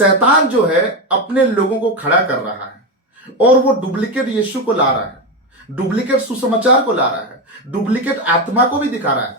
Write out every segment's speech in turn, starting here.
शैतान जो है अपने लोगों को खड़ा कर रहा है और वो डुप्लीकेट यीशु को ला रहा है, डुप्लीकेट सुसमाचार को ला रहा है, डुप्लीकेट आत्मा को भी दिखा रहा है।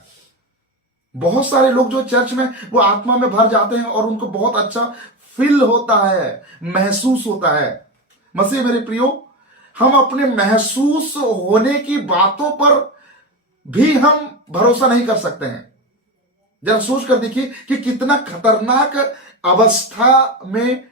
बहुत सारे लोग जो चर्च में वो आत्मा में भर जाते हैं और उनको बहुत अच्छा फील होता है, महसूस होता है। मसीह मेरे प्रियो, हम अपने महसूस होने की बातों पर भी हम भरोसा नहीं कर सकते हैं। जरा सोच कर देखिए कि कितना खतरनाक अवस्था में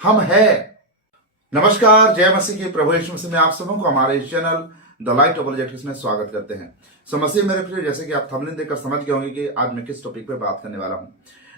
हम हैं। नमस्कार, जय मसीह की, प्रभु यीशु मसीह में आप सबों को हमारे चैनल द लाइट अपोलोजेटिक्स में स्वागत करते हैं। सो मसीह मेरे प्रिय, जैसे कि आप थंबनेल देखकर समझ गए होंगे कि आज मैं किस टॉपिक पे बात करने वाला हूं।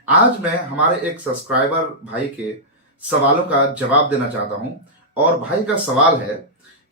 आज मैं हमारे एक सब्सक्राइबर भाई के सवालों का जवाब देना चाहता हूं और भाई का सवाल है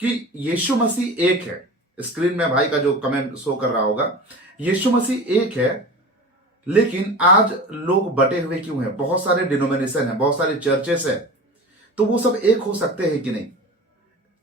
कि यीशु मसीह एक है। स्क्रीन में भाई का जो कमेंट शो कर रहा होगा, यीशु मसीह एक है, लेकिन आज लोग बटे हुए क्यों हैं? बहुत सारे डिनोमिनेशन है, बहुत सारे चर्चेस है, तो वो सब एक हो सकते हैं कि नहीं?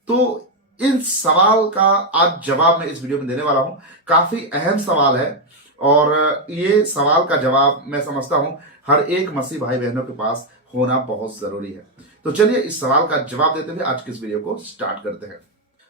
तो इन सवाल का आज जवाब मैं इस वीडियो में देने वाला हूं। काफी अहम सवाल है और ये सवाल का जवाब मैं समझता हूं हर एक मसीह भाई बहनों के पास होना बहुत जरूरी है। तो चलिए इस सवाल का जवाब देते हुए आज की इस वीडियो को स्टार्ट करते हैं।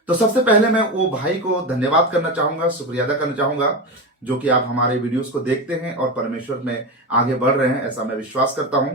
तो सबसे पहले मैं वो भाई को धन्यवाद करना चाहूंगा, शुक्रिया अदा करना चाहूंगा, जो कि आप हमारे वीडियोस को देखते हैं और परमेश्वर में आगे बढ़ रहे हैं, ऐसा मैं विश्वास करता हूं।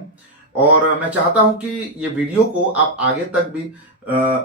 और मैं चाहता हूं कि ये वीडियो को आप आगे तक भी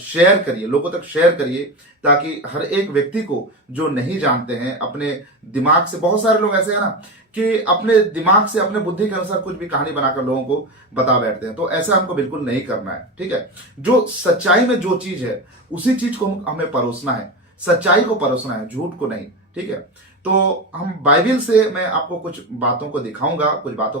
शेयर करिए, लोगों तक शेयर करिए, ताकि हर एक व्यक्ति को जो नहीं जानते हैं, अपने दिमाग से, बहुत सारे लोग ऐसे हैं ना कि अपने दिमाग से, अपने बुद्धि के अनुसार कुछ भी कहानी बनाकर लोगों को बता बैठते हैं। तो ऐसा हमको बिल्कुल नहीं करना है, ठीक है? जो सच्चाई में जो चीज है उसी चीज को हमें परोसना है, सच्चाई को परोसना है, झूठ को नहीं, ठीक है? तो हम बाइबल से मैं आपको कुछ बातों को दिखाऊंगा, कुछ बातों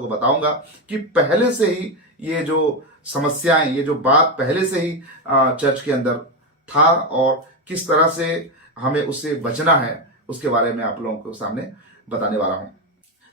को बताऊंगा कि पहले से ही ये जो समस्याएं, ये जो बात पहले से ही चर्च के अंदर था और किस तरह से हमें उससे बचना है, उसके बारे में आप लोगों को सामने बताने वाला हूं।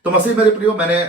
तो मसीह मेरे प्रियो, मैंने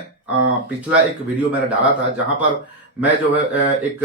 पिछला एक वीडियो मैंने डाला था जहां पर मैं जो है एक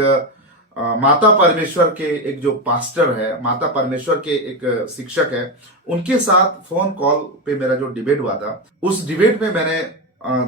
माता परमेश्वर के एक जो पास्टर है, माता परमेश्वर के एक शिक्षक है, उनके साथ फोन कॉल पे मेरा जो डिबेट हुआ था, उस डिबेट में मैंने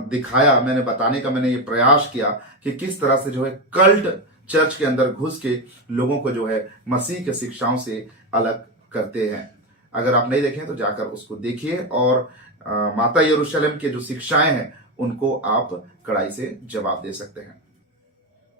दिखाया, मैंने बताने का मैंने ये प्रयास किया कि किस तरह से जो है कल्ट चर्च के अंदर घुस के लोगों को जो है मसीह के शिक्षाओं से अलग करते हैं। अगर आप नहीं देखें तो जाकर उसको देखिए और माता यरूशलेम के जो शिक्षाएं हैं उनको आप कड़ाई से जवाब दे सकते हैं।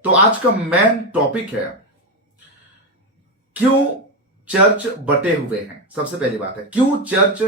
तो आज का मेन टॉपिक है क्यों चर्च बटे हुए हैं। सबसे पहली बात है क्यों चर्च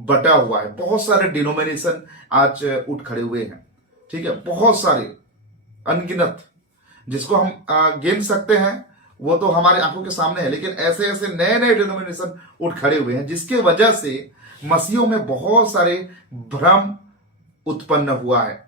बटा हुआ है। बहुत सारे डिनोमिनेशन आज उठ खड़े हुए हैं, ठीक है? बहुत सारे, अनगिनत, जिसको हम गिन सकते हैं वो तो हमारे आंखों के सामने है, लेकिन ऐसे ऐसे नए नए डिनोमिनेशन उठ खड़े हुए हैं जिसके वजह से मसीहों में बहुत सारे भ्रम उत्पन्न हुआ है।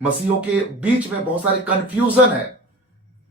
मसीहों के बीच में बहुत सारे कंफ्यूजन है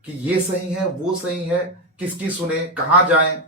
कि ये सही है, वो सही है, किसकी सुने, कहां जाएं।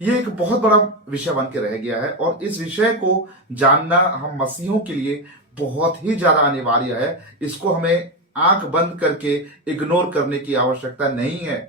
ये एक बहुत बड़ा विषय बन के रह गया है और इस विषय को जानना हम मसीहों के लिए बहुत ही ज्यादा अनिवार्य है। इसको हमें आंख बंद करके इग्नोर करने की आवश्यकता नहीं है।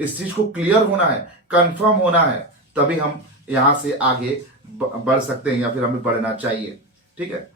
इस चीज को क्लियर होना है, कंफर्म होना है, तभी हम यहां से आगे बढ़ सकते हैं या फिर हमें बढ़ना चाहिए, ठीक है?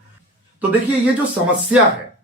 तो देखिए, ये जो समस्या है,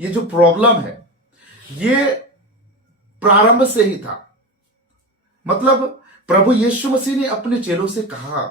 ये जो प्रॉब्लम है, ये प्रारंभ से ही था। मतलब प्रभु यीशु मसीह ने अपने चेलों से कहा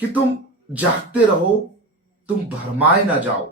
कि तुम जागते रहो, तुम भरमाए ना जाओ।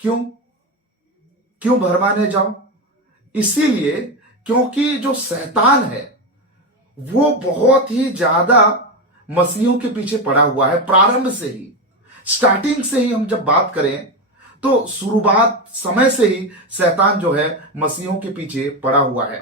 क्यों भरमाए ना जाओ? इसीलिए क्योंकि जो शैतान है वो बहुत ही ज्यादा मसीहों के पीछे पड़ा हुआ है। प्रारंभ से ही, स्टार्टिंग से ही हम जब बात करें तो शुरुआत समय से ही शैतान जो है मसीहों के पीछे पड़ा हुआ है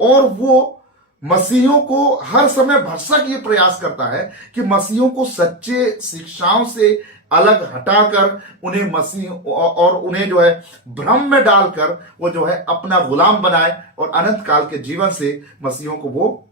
और वो मसीहों को हर समय भरसक ये प्रयास करता है कि मसीहों को सच्चे शिक्षाओं से अलग हटाकर उन्हें मसीह और उन्हें जो है भ्रम में डालकर वो जो है अपना गुलाम बनाए और अनंत काल के जीवन से मसीहों को वो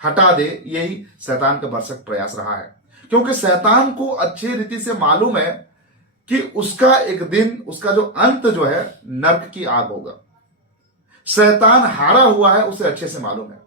हटा दे। यही शैतान का भरसक प्रयास रहा है, क्योंकि शैतान को अच्छी रीति से मालूम है कि उसका एक दिन, उसका जो अंत जो है नरक की आग होगा। शैतान हारा हुआ है, उसे अच्छे से मालूम है।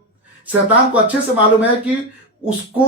शैतान को अच्छे से मालूम है कि उसको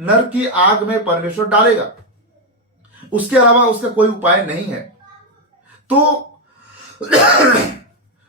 नरक की आग में परमेश्वर डालेगा, उसके अलावा उसका कोई उपाय नहीं है। तो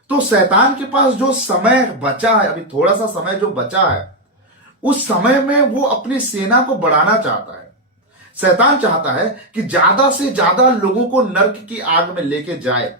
तो शैतान के पास जो समय बचा है, अभी थोड़ा सा समय जो बचा है, उस समय में वो अपनी सेना को बढ़ाना चाहता है। शैतान चाहता है कि ज्यादा से ज्यादा लोगों को नर्क की आग में लेके जाए,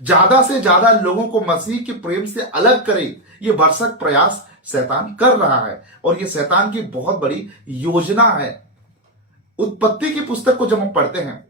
ज्यादा से ज्यादा लोगों को मसीह के प्रेम से अलग करे। ये भरसक प्रयास शैतान कर रहा है और ये शैतान की बहुत बड़ी योजना है। उत्पत्ति की पुस्तक को जब हम पढ़ते हैं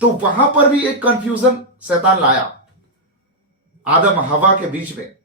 तो वहां पर भी एक कंफ्यूजन शैतान लाया आदम हवा के बीच में।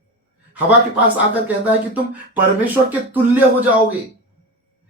हवा के पास आकर कहता है कि तुम परमेश्वर के तुल्य हो जाओगे,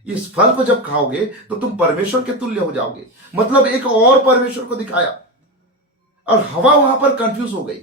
इस फल को जब खाओगे तो तुम परमेश्वर के तुल्य हो जाओगे। मतलब एक और परमेश्वर को दिखाया और हवा वहां पर कंफ्यूज हो गई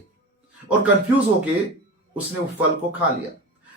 और कंफ्यूज होके उसने उस फल को खा लिया।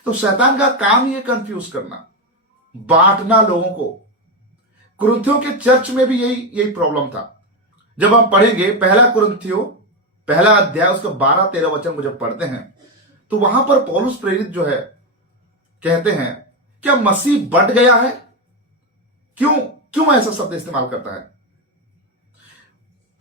तो शैतान का काम ही है कंफ्यूज करना, बांटना लोगों को। कुरिन्थियों के चर्च में भी यही प्रॉब्लम था। जब हम पढ़ेंगे पहला कुरिन्थियों पहला अध्याय उसका 12-13 वचन को जब पढ़ते हैं तो वहां पर पौलुस प्रेरित जो है कहते हैं क्या मसीह बंट गया है? क्यों ऐसा शब्द इस्तेमाल करता है?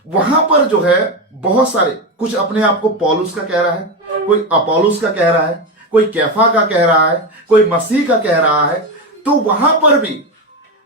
वहां पर जो है बहुत सारे, कुछ अपने आप को पौलुस का कह रहा है, कोई अपोलोस का कह रहा है, कोई कैफा का कह रहा है, कोई मसीह का कह रहा है। तो वहां पर भी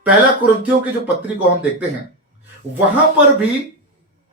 पहला कुरिन्थियों की जो पत्री को हम देखते हैं वहां पर भी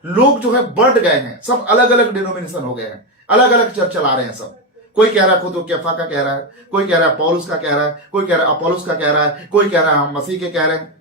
लोग जो है बढ़ गए हैं, सब अलग अलग डिनोमिनेशन हो गए हैं, अलग अलग चर्च चला रहे हैं सब। कोई कह रहा है खुद वो कैफा का कह रहा है, कोई कह रहा है पौलुस का कह रहा है, कोई कह रहा है अपोलोस का कह रहा है, कोई कह रहा है हम मसीह के कह रहे हैं।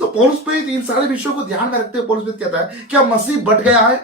तो पौलुस पे इन सारे विषयों को ध्यान में रखते हुए पौलुस कहता है क्या मसीह बंट गया है?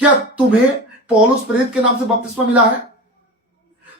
क्या तुम्हें पौलुस प्रेरित के नाम से बपतिस्मा मिला है?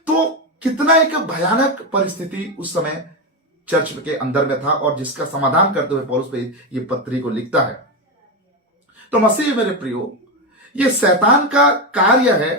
तो कितना एक भयानक परिस्थिति उस समय चर्च के अंदर में था और जिसका समाधान करते हुए पौलुस प्रेरित ये पत्री को लिखता है। तो मसीह मेरे प्रियो, ये शैतान का कार्य है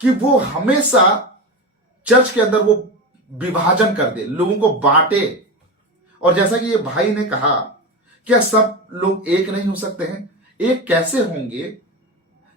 कि वो हमेशा चर्च के अंदर वो विभाजन कर दे, लोगों को बांटे। और जैसा कि ये भाई ने कहा, क्या सब लोग एक नहीं हो सकते हैं? एक कैसे होंगे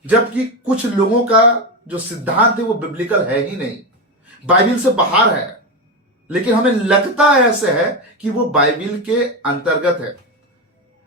जबकि कुछ लोगों का जो सिद्धांत है वो बिब्लिकल है ही नहीं, बाइबल से बाहर है, लेकिन हमें लगता ऐसे है कि वो बाइबल के अंतर्गत है,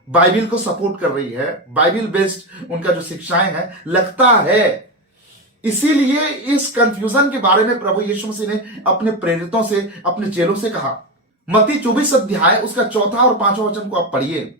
बाइबल को सपोर्ट कर रही है, बाइबल बेस्ड उनका जो शिक्षाएं हैं लगता है। इसीलिए इस कंफ्यूजन के बारे में प्रभु यीशु मसीह ने अपने प्रेरितों से, अपने चेलों से कहा। मत्ती 24 अध्याय उसका 4 और 5 वचन को आप पढ़िए।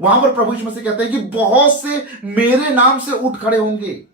वहां पर प्रभु यीशु मसीह कहते हैं कि बहुत से मेरे नाम से उठ खड़े होंगे,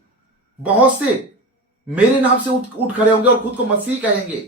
बहुत से मेरे नाम से उठ खड़े होंगे और खुद को मसीह कहेंगे।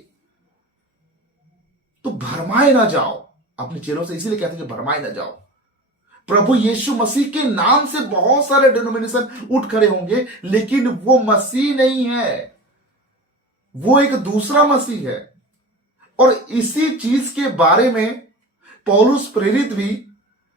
तो भरमाए ना जाओ, अपने चेलों से इसीलिए कहते हैं कि भरमाए ना जाओ। प्रभु यीशु मसीह के नाम से बहुत सारे डिनोमिनेशन उठ खड़े होंगे, लेकिन वो मसीह नहीं है, वो एक दूसरा मसीह है। और इसी चीज के बारे में पौलुस प्रेरित भी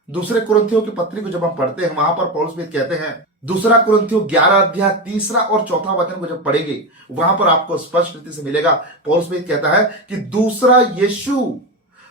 दूसरे कुरिन्थियों की पत्री को जब हम पढ़ते हैं, वहां पर पौलुस प्रेरित कहते हैं, दूसरा कुरिन्थियों 11 अध्याय 3 और 4 वचन को जब पढ़ेंगे वहां पर आपको स्पष्ट रीति से मिलेगा। पौलुस प्रेरित कहता है कि दूसरा यीशु,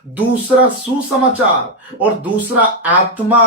दूसरा सुसमाचार और दूसरा आत्मा,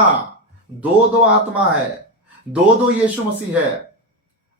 दो आत्मा है, दो यीशु मसीह है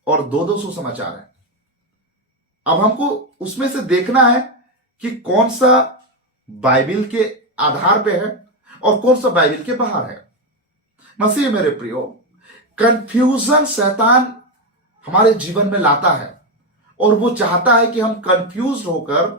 और दो सुसमाचार है। अब हमको उसमें से देखना है कि कौन सा बाइबल के आधार पे है और कौन सा बाइबल के बाहर है। मसीह मेरे प्रियो, कंफ्यूजन शैतान हमारे जीवन में लाता है और वो चाहता है कि हम कंफ्यूज होकर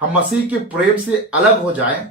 हम मसीह के प्रेम से अलग हो जाएं,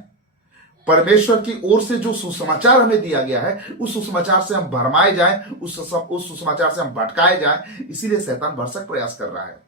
परमेश्वर की ओर से जो सुसमाचार हमें दिया गया है उस सुसमाचार से हम भरमाए जाएं, उस सुसमाचार से हम भटकाए जाएं। इसीलिए शैतान भरसक प्रयास कर रहा है।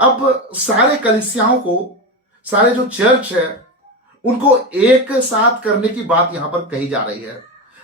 अब सारे कलीसियाओं को, सारे जो चर्च है उनको एक साथ करने की बात यहां पर कही जा रही है।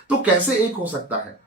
तो कैसे एक हो सकता है?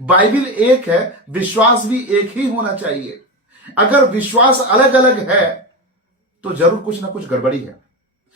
बाइबल एक है, विश्वास भी एक ही होना चाहिए। अगर विश्वास अलग अलग है तो जरूर कुछ ना कुछ गड़बड़ी है।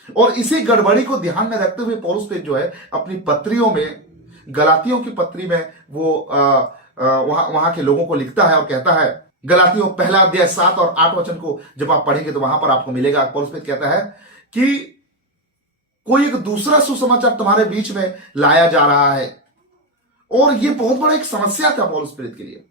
और इसी गड़बड़ी को ध्यान में रखते हुए पौलुस प्रेरित जो है अपनी पत्रियों में, गलातियों की पत्री में वो वहां के लोगों को लिखता है और कहता है, गलातियों पहला अध्याय 7 और 8 वचन को जब आप पढ़ेंगे तो वहां पर आपको मिलेगा। पौलुस प्रेरित कहता है कि कोई एक दूसरा सुसमाचार तुम्हारे बीच में लाया जा रहा है। और ये बहुत बड़ा एक समस्या था पौलुस प्रेरित के लिए।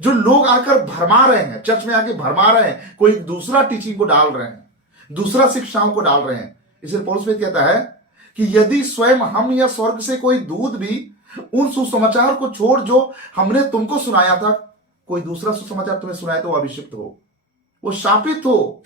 जो लोग आकर भरमा रहे हैं, चर्च में आके भरमा रहे हैं, कोई दूसरा टीचिंग को डाल रहे हैं, दूसरा शिक्षाओं को डाल रहे हैं। इसलिए पौलुस प्रेरित कहता है कि यदि स्वयं हम या स्वर्ग से कोई दूत भी उन सुसमाचार को छोड़ जो हमने तुमको सुनाया था कोई दूसरा सुसमाचार तुम्हें सुनाए तो वो अभिषिक्त हो, वो शापित हो।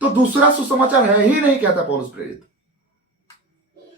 तो दूसरा सुसमाचार है ही नहीं, कहता पौलुस प्रेरित।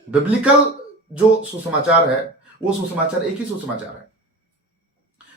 बिब्लिकल जो सुसमाचार है वो सुसमाचार एक ही सुसमाचार है।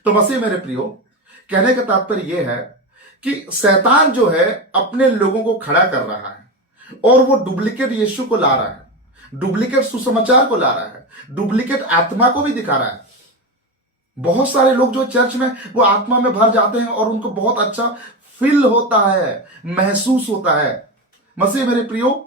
तो मसीह मेरे प्रियो, कहने का तात्पर्य यह है कि शैतान जो है अपने लोगों को खड़ा कर रहा है और वो डुप्लीकेट यीशु को ला रहा है, डुप्लीकेट सुसमाचार को ला रहा है, डुप्लीकेट आत्मा को भी दिखा रहा है। बहुत सारे लोग जो चर्च में वो आत्मा में भर जाते हैं और उनको बहुत अच्छा फील होता है, महसूस होता है। मसीह मेरे प्रियो,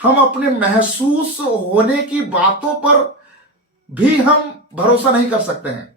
हम अपने महसूस होने की बातों पर भी हम भरोसा नहीं कर सकते हैं।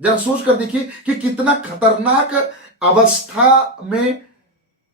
जरा सोच कर देखिए कि कितना खतरनाक अवस्था में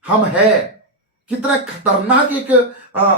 हम है, कितना खतरनाक एक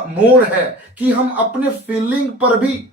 मोड़ है कि हम अपने फीलिंग पर भी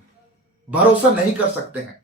भरोसा नहीं कर सकते हैं।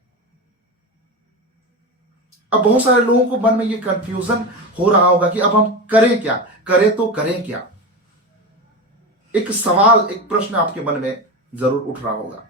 अब बहुत सारे लोगों को मन में ये कंफ्यूजन हो रहा होगा कि अब हम करें क्या, करें तो करें क्या। एक सवाल, एक प्रश्न आपके मन में जरूर उठ रहा होगा।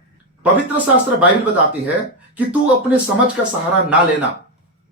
पवित्र शास्त्र बाइबल बताती है कि तू अपने समझ का सहारा ना लेना,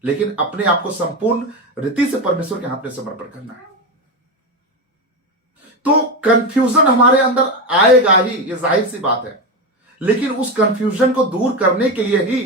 लेकिन अपने आप को संपूर्ण रीति से परमेश्वर के हाथ में समर्पण करना है। तो कंफ्यूजन हमारे अंदर आएगा ही, ये जाहिर सी बात है। लेकिन उस कंफ्यूजन को दूर करने के लिए ही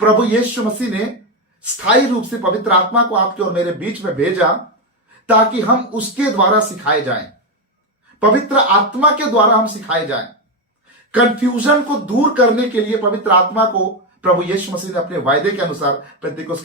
प्रभु यीशु मसीह ने स्थायी रूप से पवित्र आत्मा को आपके और मेरे बीच में भेजा, ताकि हम उसके द्वारा सिखाए जाएं, पवित्र आत्मा के द्वारा हम सिखाए जाएं। कंफ्यूजन को दूर करने के लिए पवित्र आत्मा को प्रभु यीशु मसीह ने अपने वायदे के अनुसार पेंतिकोस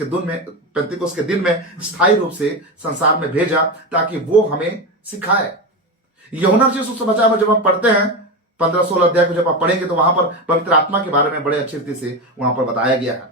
के दिन में स्थायी रूप से संसार में भेजा, ताकि वो हमें सिखाए। यूहन्ना रचित सुसमाचार में जब हम पढ़ते हैं 15-16 अध्याय को जब आप पढ़ेंगे तो वहां पर पवित्र आत्मा के बारे में बड़े अच्छी रीति से वहां पर बताया गया है।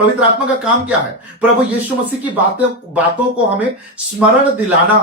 पवित्र आत्मा का काम क्या है? प्रभु यीशु मसीह की बातों को हमें स्मरण दिलाना।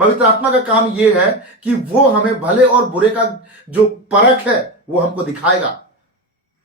पवित्र आत्मा का काम यह है कि वो हमें भले और बुरे का जो परख है वो हमको दिखाएगा।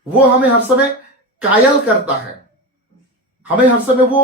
वो हमें हर समय कायल करता है, हमें हर समय वो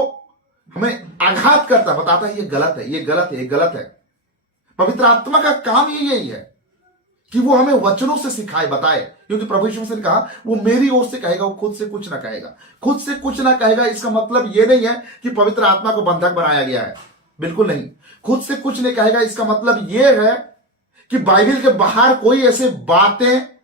हमें आघात करता है, बताता है ये गलत है, ये गलत है, ये गलत है। पवित्र आत्मा का काम ही यही है कि वो हमें वचनों से सिखाए, बताए। क्योंकि प्रभु यीशु मसीह ने कहा वो मेरी ओर से कहेगा, वो खुद से कुछ ना कहेगा। खुद से कुछ ना कहेगा इसका मतलब ये नहीं है कि पवित्र आत्मा को बंधक बनाया गया है, बिल्कुल नहीं। खुद से कुछ नहीं कहेगा इसका मतलब यह है कि बाइबल के बाहर कोई ऐसे बातें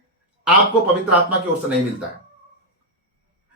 आपको पवित्र आत्मा की ओर से नहीं मिलता है।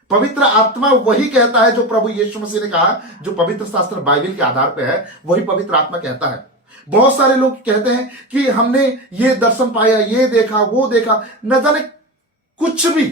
पवित्र आत्मा वही कहता है जो प्रभु यीशु मसीह ने कहा, जो पवित्र शास्त्र बाइबल के आधार पर है, वही पवित्र आत्मा कहता है। बहुत सारे लोग कहते हैं कि हमने ये दर्शन पाया, ये देखा, वो देखा, न जाने कुछ भी,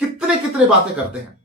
कितने कितने बातें करते हैं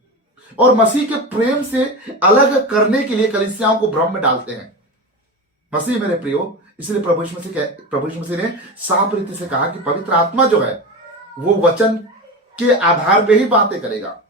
और मसीह के प्रेम से अलग करने के लिए कलीसियाओं को भ्रम में डालते हैं। मसीह मेरे प्रियो, इसलिए प्रभु यीशु मसीह ने साफ रीति से कहा कि पवित्र आत्मा जो है वो वचन के आधार पे ही बातें करेगा,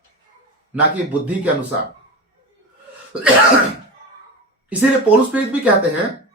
ना कि बुद्धि के अनुसार। इसीलिए पौलुस प्रेरित भी कहते हैं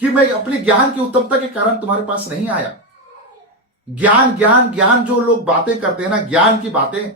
कि मैं अपने ज्ञान की उत्तमता के कारण तुम्हारे पास नहीं आया। ज्ञान ज्ञान ज्ञान जो लोग बातें करते हैं ना, ज्ञान की बातें,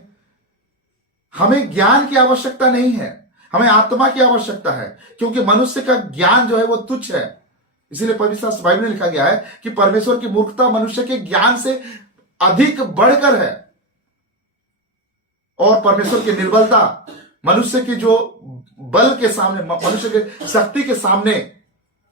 हमें ज्ञान की आवश्यकता नहीं है, हमें आत्मा की आवश्यकता है। क्योंकि मनुष्य का ज्ञान जो है वो तुच्छ है। इसीलिए पवित्र शास्त्र बाइबल में लिखा गया है कि परमेश्वर की मूर्खता मनुष्य के ज्ञान से अधिक बढ़कर है, और परमेश्वर की निर्बलता मनुष्य की जो बल के सामने, मनुष्य के शक्ति के सामने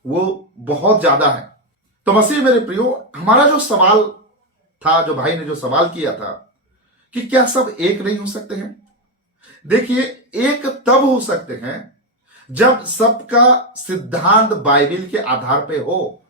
वो बहुत ज्यादा है। तो मसीह मेरे प्रियो, हमारा जो सवाल था, जो भाई ने जो सवाल किया था कि क्या सब एक नहीं हो सकते हैं? देखिए, एक तब हो सकते हैं जब सबका सिद्धांत बाइबल के आधार पे हो।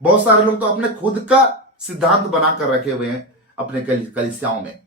बहुत सारे लोग तो अपने खुद का सिद्धांत बनाकर रखे हुए हैं अपने कलीसियाओं में,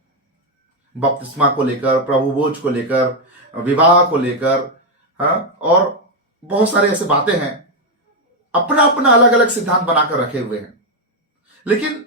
बपतिस्मा को लेकर, प्रभु भोज को लेकर, विवाह को लेकर, हाँ, और बहुत सारे ऐसे बातें हैं, अपना अपना अलग अलग सिद्धांत बनाकर रखे हुए हैं। लेकिन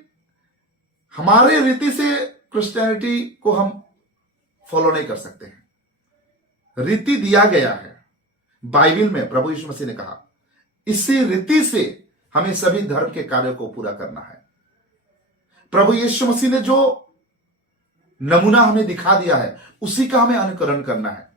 हमारे रीति से क्रिश्चियनिटी को हम फॉलो नहीं कर सकते हैं। रीति दिया गया है बाइबल में, प्रभु यीशु मसीह ने कहा इसी रीति से हमें सभी धर्म के कार्यों को पूरा करना है। प्रभु यीशु मसीह ने जो नमूना हमें दिखा दिया है उसी का हमें अनुकरण करना है,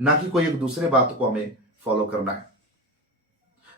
ना कि कोई एक दूसरे बात को हमें फॉलो करना है।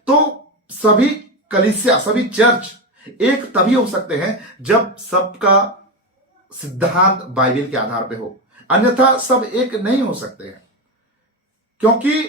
तो सभी कलीसिया, सभी चर्च एक तभी हो सकते हैं जब सबका सिद्धांत बाइबल के आधार पे हो, अन्यथा सब एक नहीं हो सकते हैं। क्योंकि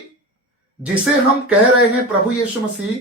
जिसे हम कह रहे हैं प्रभु यीशु मसीह,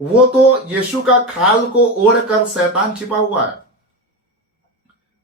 वो तो यीशु का खाल को ओढ़कर शैतान छिपा हुआ है।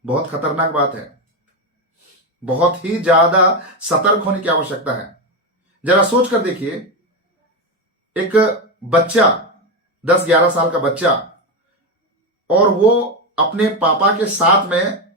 बहुत खतरनाक बात है, बहुत ही ज्यादा सतर्क होने की आवश्यकता है। जरा सोच कर देखिए, एक बच्चा 10-11 साल का बच्चा, और वो अपने पापा के साथ में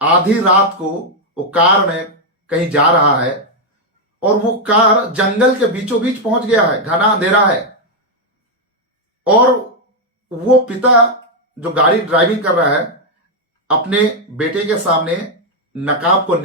आधी रात को वो कार में कहीं जा रहा है, और वो कार जंगल के बीचों बीच पहुंच गया है, घना अंधेरा है, और वो पिता जो गाड़ी ड्राइविंग कर रहा है अपने बेटे के सामने नकाब को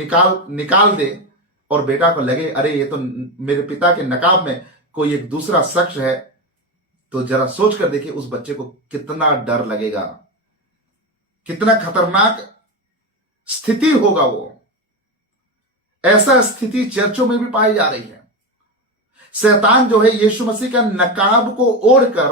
निकाल दे, और बेटा को लगे अरे ये तो मेरे पिता के नकाब में कोई एक दूसरा शख्स है, तो जरा सोच कर देखिए उस बच्चे को कितना डर लगेगा, कितना खतरनाक स्थिति होगा वो। ऐसा स्थिति चर्चों में भी पाई जा रही है। शैतान जो है यीशु मसीह का नकाब को ओढ़कर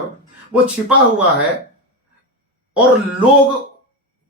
वो छिपा हुआ है, और लोग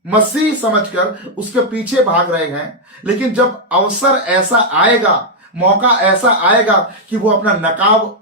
मसीह समझकर उसके पीछे भाग रहे हैं। लेकिन जब अवसर ऐसा आएगा, मौका ऐसा आएगा कि वो अपना नकाब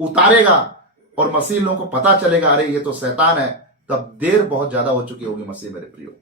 उतारेगा और मसीह लोगों को पता चलेगा अरे ये तो शैतान है, तब देर बहुत ज्यादा हो चुकी होगी। मसीह मेरे प्रियो,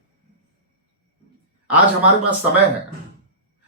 आज हमारे पास समय है,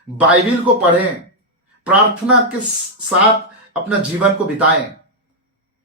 बाइबिल को पढ़ें, प्रार्थना के साथ अपना जीवन को बिताएं,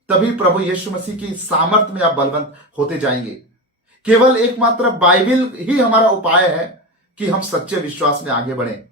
तभी प्रभु यीशु मसीह की सामर्थ में आप बलवंत होते जाएंगे। केवल एकमात्र बाइबिल ही हमारा उपाय है कि हम सच्चे विश्वास में आगे बढ़ें,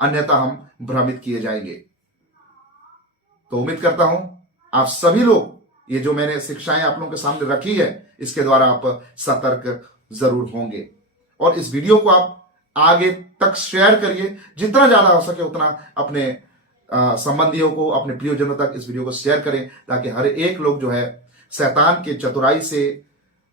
अन्यथा हम भ्रमित किए जाएंगे। तो उम्मीद करता हूं आप सभी लोग, ये जो मैंने शिक्षाएं आप लोगों के सामने रखी है, इसके द्वारा आप सतर्क जरूर होंगे। और इस वीडियो को आप आगे तक शेयर करिए, जितना ज्यादा हो सके उतना अपने संबंधियों को, अपने प्रियजनों तक इस वीडियो को शेयर करें, ताकि हर एक लोग जो है शैतान के चतुराई से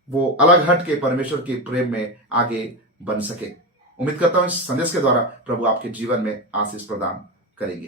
वो अलग हट के परमेश्वर के प्रेम में आगे बन सके। उम्मीद करता हूं इस संदेश के द्वारा प्रभु आपके जीवन में आशीष प्रदान करेंगे।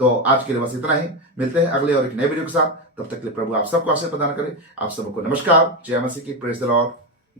तो आज के लिए बस इतना ही, मिलते हैं अगले और एक नए वीडियो के साथ। तब तक के लिए प्रभु आप सबको आशीष प्रदान करें। आप सबको नमस्कार, जय मसीह की, praise the Lord,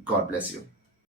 God bless you.